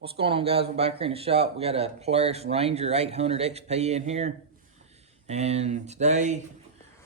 What's going on, guys? We're back here in the shop. We got a Polaris Ranger 800 XP in here, and today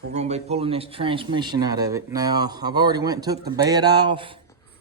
we're going to be pulling this transmission out of it. Now, I've already went and took the bed off.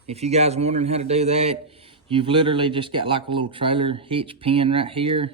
If you guys are wondering how to do that, you've literally just got like a little trailer hitch pin right here.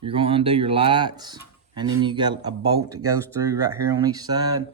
You're going to undo your lights, and then you got a bolt that goes through right here on each side,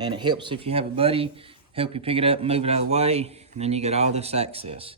and it helps if you have a buddy help you pick it up and move it out of the way, and then you get all this access.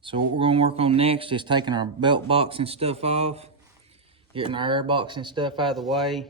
So what we're going to work on next is taking our belt box and stuff off, getting our air box and stuff out of the way,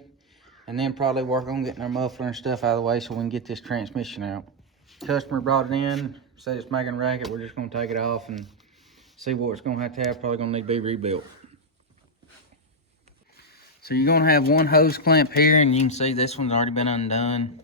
and then probably work on getting our muffler and stuff out of the way so we can get this transmission out. Customer brought it in, said it's making a racket. We're just going to take it off and see what it's going to have. Probably going to need to be rebuilt. So you're going to have one hose clamp here, and you can see this one's already been undone.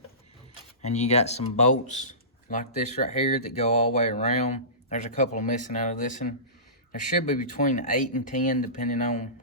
And you got some bolts like this right here that go all the way around. There's a couple of missing out of this one. There should be between 8 and 10 depending on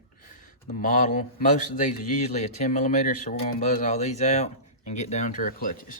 the model. Most of these are usually a 10 millimeter, so we're going to buzz all these out and get down to our clutches.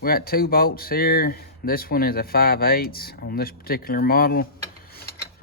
We got two bolts here. This one is a 5/8 on this particular model.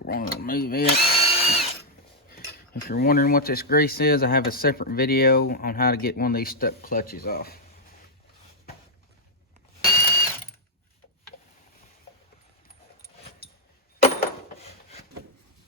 We're going to remove it. If you're wondering what this grease is, I have a separate video on how to get one of these stuck clutches off.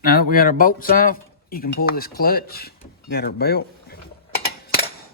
Now that we got our bolts off, you can pull this clutch. We got our belt.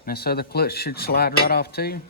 This other clutch should slide right off too.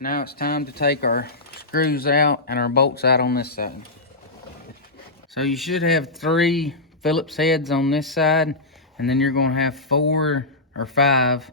Now it's time to take our screws out and our bolts out on this side. So you should have 3 Phillips heads on this side, and then you're going to have 4 or 5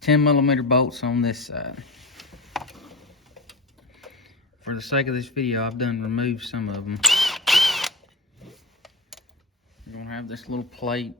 10 millimeter bolts on this side. For the sake of this video, I've done removed some of them. You're going to have this little plate.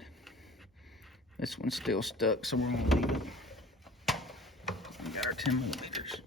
This one's still stuck, so we're going to leave it. We got our 10 millimeters.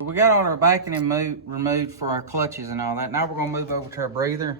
We got all our backing and removed for our clutches and all that. Now we're going to move over to our breather.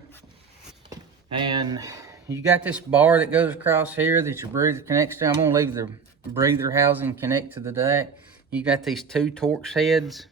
And you got this bar that goes across here that your breather connects to. I'm going to leave the breather housing connect to the deck. You got these 2 Torx heads.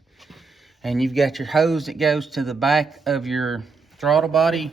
And you've got your hose that goes to the back of your throttle body.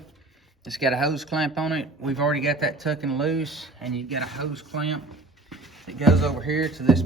It's got a hose clamp on it. We've already got that tucking loose. And you've got a hose clamp that goes over here to this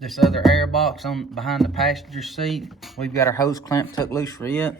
this other air box on behind the passenger seat. We've got our hose clamp tucked loose for it.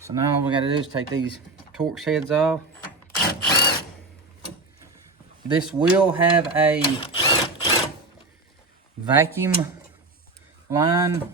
So now all we got to do is take these Torx heads off. This will have a vacuum line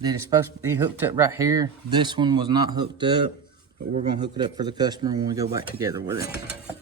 that is supposed to be hooked up right here. This one was not hooked up, but we're going to hook it up for the customer when we go back together with it.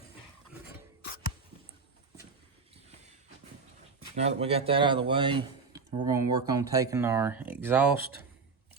Now that we got that out of the way, we're going to work on taking our exhaust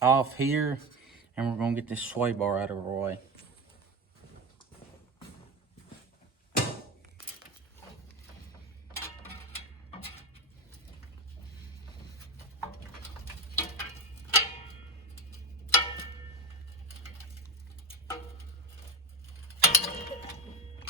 off here, and we're going to get this sway bar out of our way.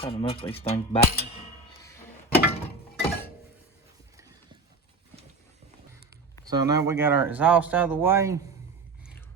Got enough of these things back. So now we got our exhaust out of the way.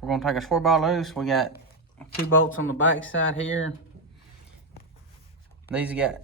We're going to take our sway bar loose. We got 2 bolts on the back side here. These got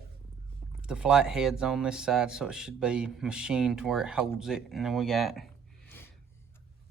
the flat heads on this side, so it should be machined to where it holds it. And then we got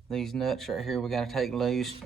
these nuts right here we got to take loose.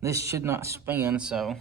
This should not spin, so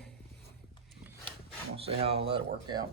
we'll see how I'll let it work out.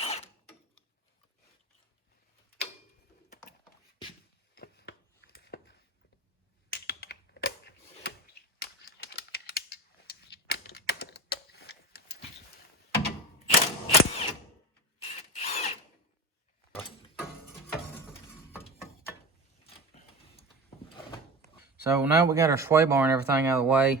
So now we got our sway bar and everything out of the way.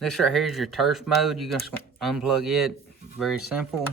This right here is your turf mode. You just unplug it. Very simple.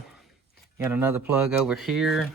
Got another plug over here.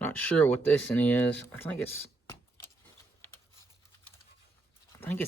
Not sure what this one is. I think it's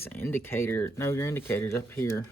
an indicator. No, your indicator's up here.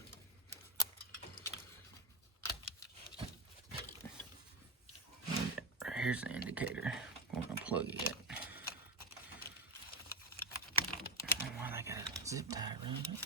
Right here's the indicator. I'm gonna plug it. I don't know why they got a zip tie around it.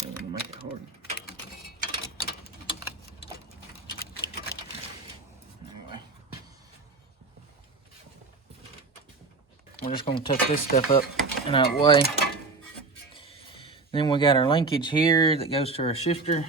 So I'm gonna make it hard. Anyway, we're just gonna tuck this stuff up and out of the way. Then we got our linkage here that goes to our shifter.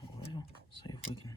Well, see if we can.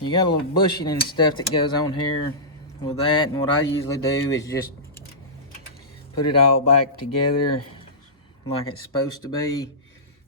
You got a little bushing and stuff that goes on here with that, and what I usually do is just put it all back together like it's supposed to be,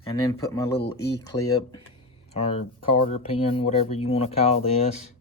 and then put my little E-clip or Carter pin, whatever you want to call this,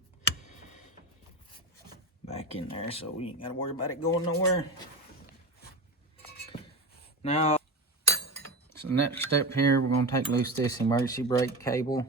back in there, so we ain't got to worry about it going nowhere. Now, so the next step here, we're going to take loose this emergency brake cable,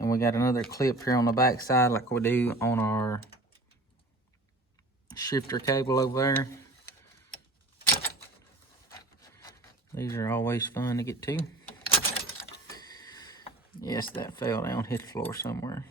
and we got another clip here on the back side like we do on our shifter cable over there. These are always fun to get to. Yes, that fell down, hit the floor somewhere.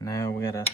Now we gotta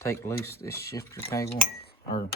take loose this shifter cable, or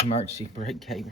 emergency brake cable.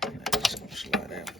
That's just gonna slide out.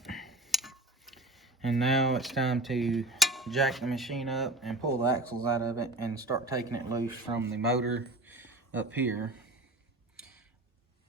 And now it's time to jack the machine up and pull the axles out of it and start taking it loose from the motor up here.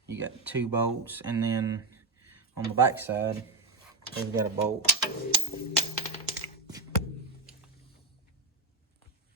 You got 2 bolts, and then on the back side, we've got a bolt.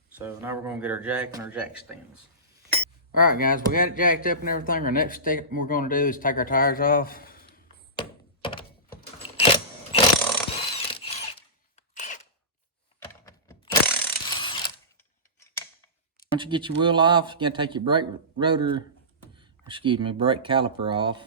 So now we're gonna get our jack and our jack stands. All right, guys, we got it jacked up and everything. Our next step we're gonna do is take our tires off. Once you get your wheel off, you gotta take your brake brake caliper off.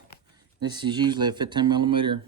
This is usually a 15mm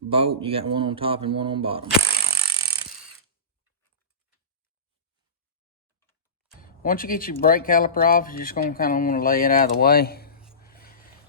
bolt. You got one on top and one on bottom. Once you get your brake caliper off, you're just gonna kind of want to lay it out of the way.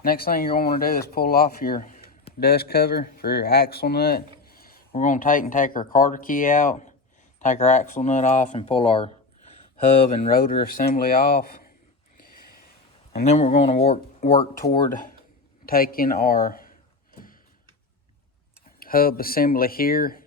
Next thing you're gonna want to do is pull off your dust cover for your axle nut. We're gonna take our Carter key out, take our axle nut off, and pull our hub and rotor assembly off. And then we're gonna work toward taking our hub assembly here,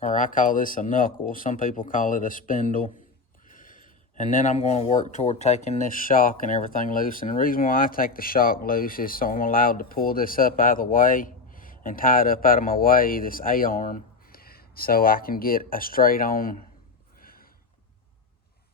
or I call this a knuckle. Some people call it a spindle. And then I'm going to work toward taking this shock and everything loose. And the reason why I take the shock loose is so I'm allowed to pull this up out of the way and tie it up out of my way, this A-arm, so I can get a straight on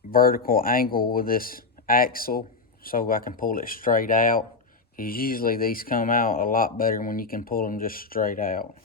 vertical angle with this axle so I can pull it straight out. Because usually these come out a lot better when you can pull them just straight out.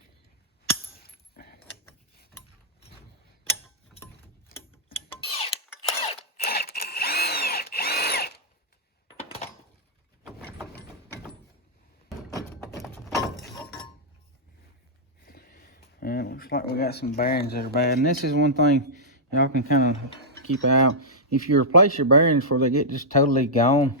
And it looks like we got some bearings that are bad. And this is one thing y'all can kind of keep out. If you replace your bearings before they get just totally gone,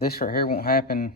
this right here won't happen.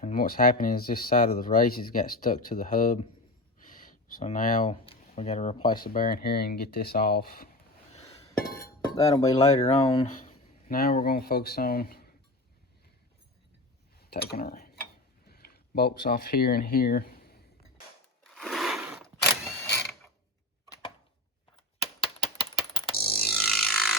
And what's happening is this side of the race has got stuck to the hub. So now we got to replace the bearing here and get this off. That'll be later on. Now we're going to focus on taking our bolts off here and here.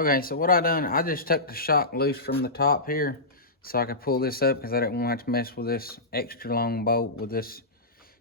Okay, so what I done, I just took the shock loose from the top here so I could pull this up because I didn't want to have to mess with this extra long bolt with this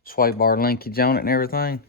sway bar linkage on it and everything.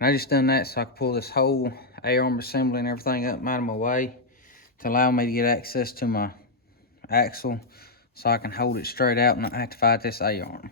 And I just done that so I could pull this whole A-arm assembly and everything up out of my way to allow me to get access to my axle so I can hold it straight out and not have to fight this A-arm.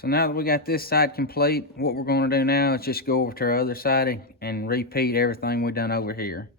So now that we got this side complete, what we're going to do now is just go over to our other side and repeat everything we done over here.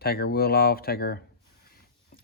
Take our wheel off, take our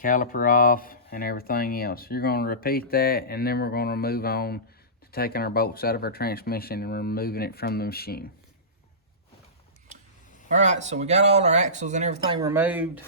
caliper off, and everything else. You're going to repeat that, and then we're going to move on to taking our bolts out of our transmission and removing it from the machine. Alright, so we got all our axles and everything removed.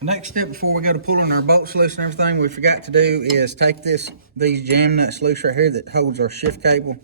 The next step before we go to pulling our bolts loose and everything we forgot to do is take these jam nuts loose right here that holds our shift cable.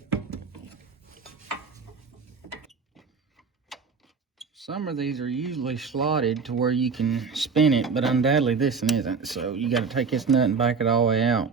Some of these are usually slotted to where you can spin it, but undoubtedly this one isn't. So you got to take this nut and back it all the way out,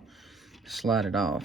slide it off.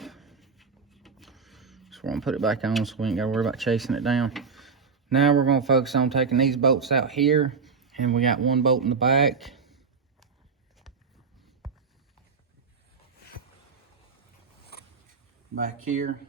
So we're gonna put it back on so we ain't gotta worry about chasing it down. Now we're gonna focus on taking these bolts out here, and we got one bolt in the back. Back here,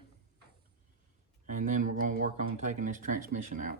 and then we're going to work on taking this transmission out.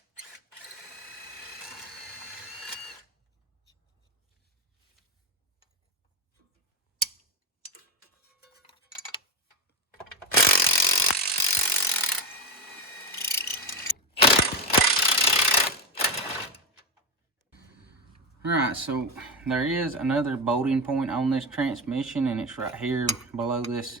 Alright, so there is another bolting point on this transmission, and it's right here below this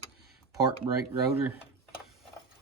park brake rotor.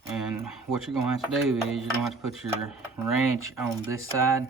And what you're going to have to do is you're going to have to put your wrench on this side,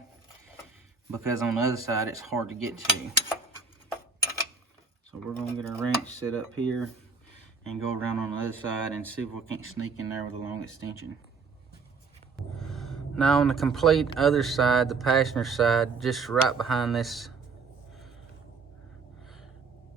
because on the other side it's hard to get to. So we're going to get our wrench set up here and go around on the other side and see if we can't sneak in there with a long extension. Now on the complete other side, the passenger side, just right behind this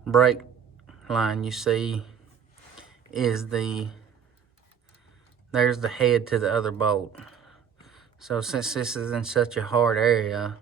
brake line you see is there's the head to the other bolt. So since this is in such a hard area,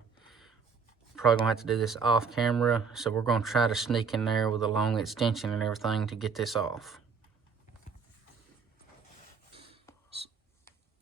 probably gonna have to do this off camera. So we're gonna try to sneak in there with a long extension and everything to get this off.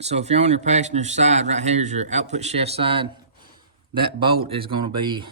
So if you're on your passenger side, right here's your output shaft side. That bolt is going to be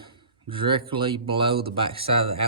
directly below the back side of the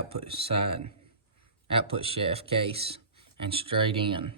output shaft case, and straight in.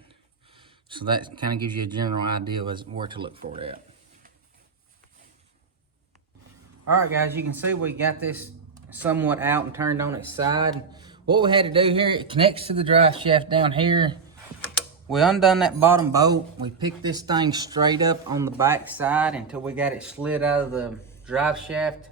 So that kind of gives you a general idea of where to look for it at. Alright guys, you can see we got this somewhat out and turned on its side. What we had to do here, it connects to the drive shaft down here. We undone that bottom bolt. We picked this thing straight up on the back side until we got it slid out of the drive shaft.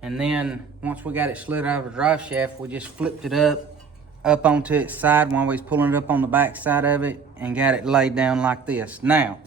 And then once we got it slid out of the drive shaft, we just flipped it up onto its side while we was pulling it up on the back side of it, and got it laid down like this. Now,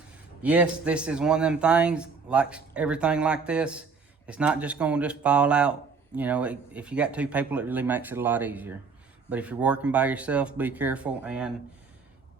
yes, this is one of them things, like everything like this, it's not just gonna just fall out. You know, if you got two people, it really makes it a lot easier. But if you're working by yourself, be careful, and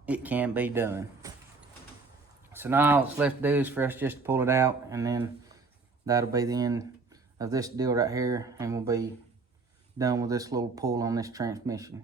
it can be done. So now all that's left to do is for us just to pull it out, and then that'll be the end of this deal right here, and we'll be done with this little pull on this transmission.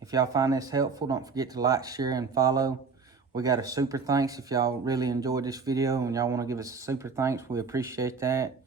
If y'all find this helpful, don't forget to like, share, and follow. We got a super thanks if y'all really enjoyed this video and y'all want to give us a super thanks. We appreciate that.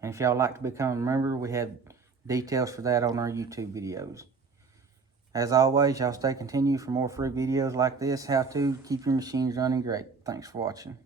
And if y'all like to become a member, we have details for that on our YouTube videos. As always, y'all stay tuned for more free videos like this, how to keep your machines running great. Thanks for watching.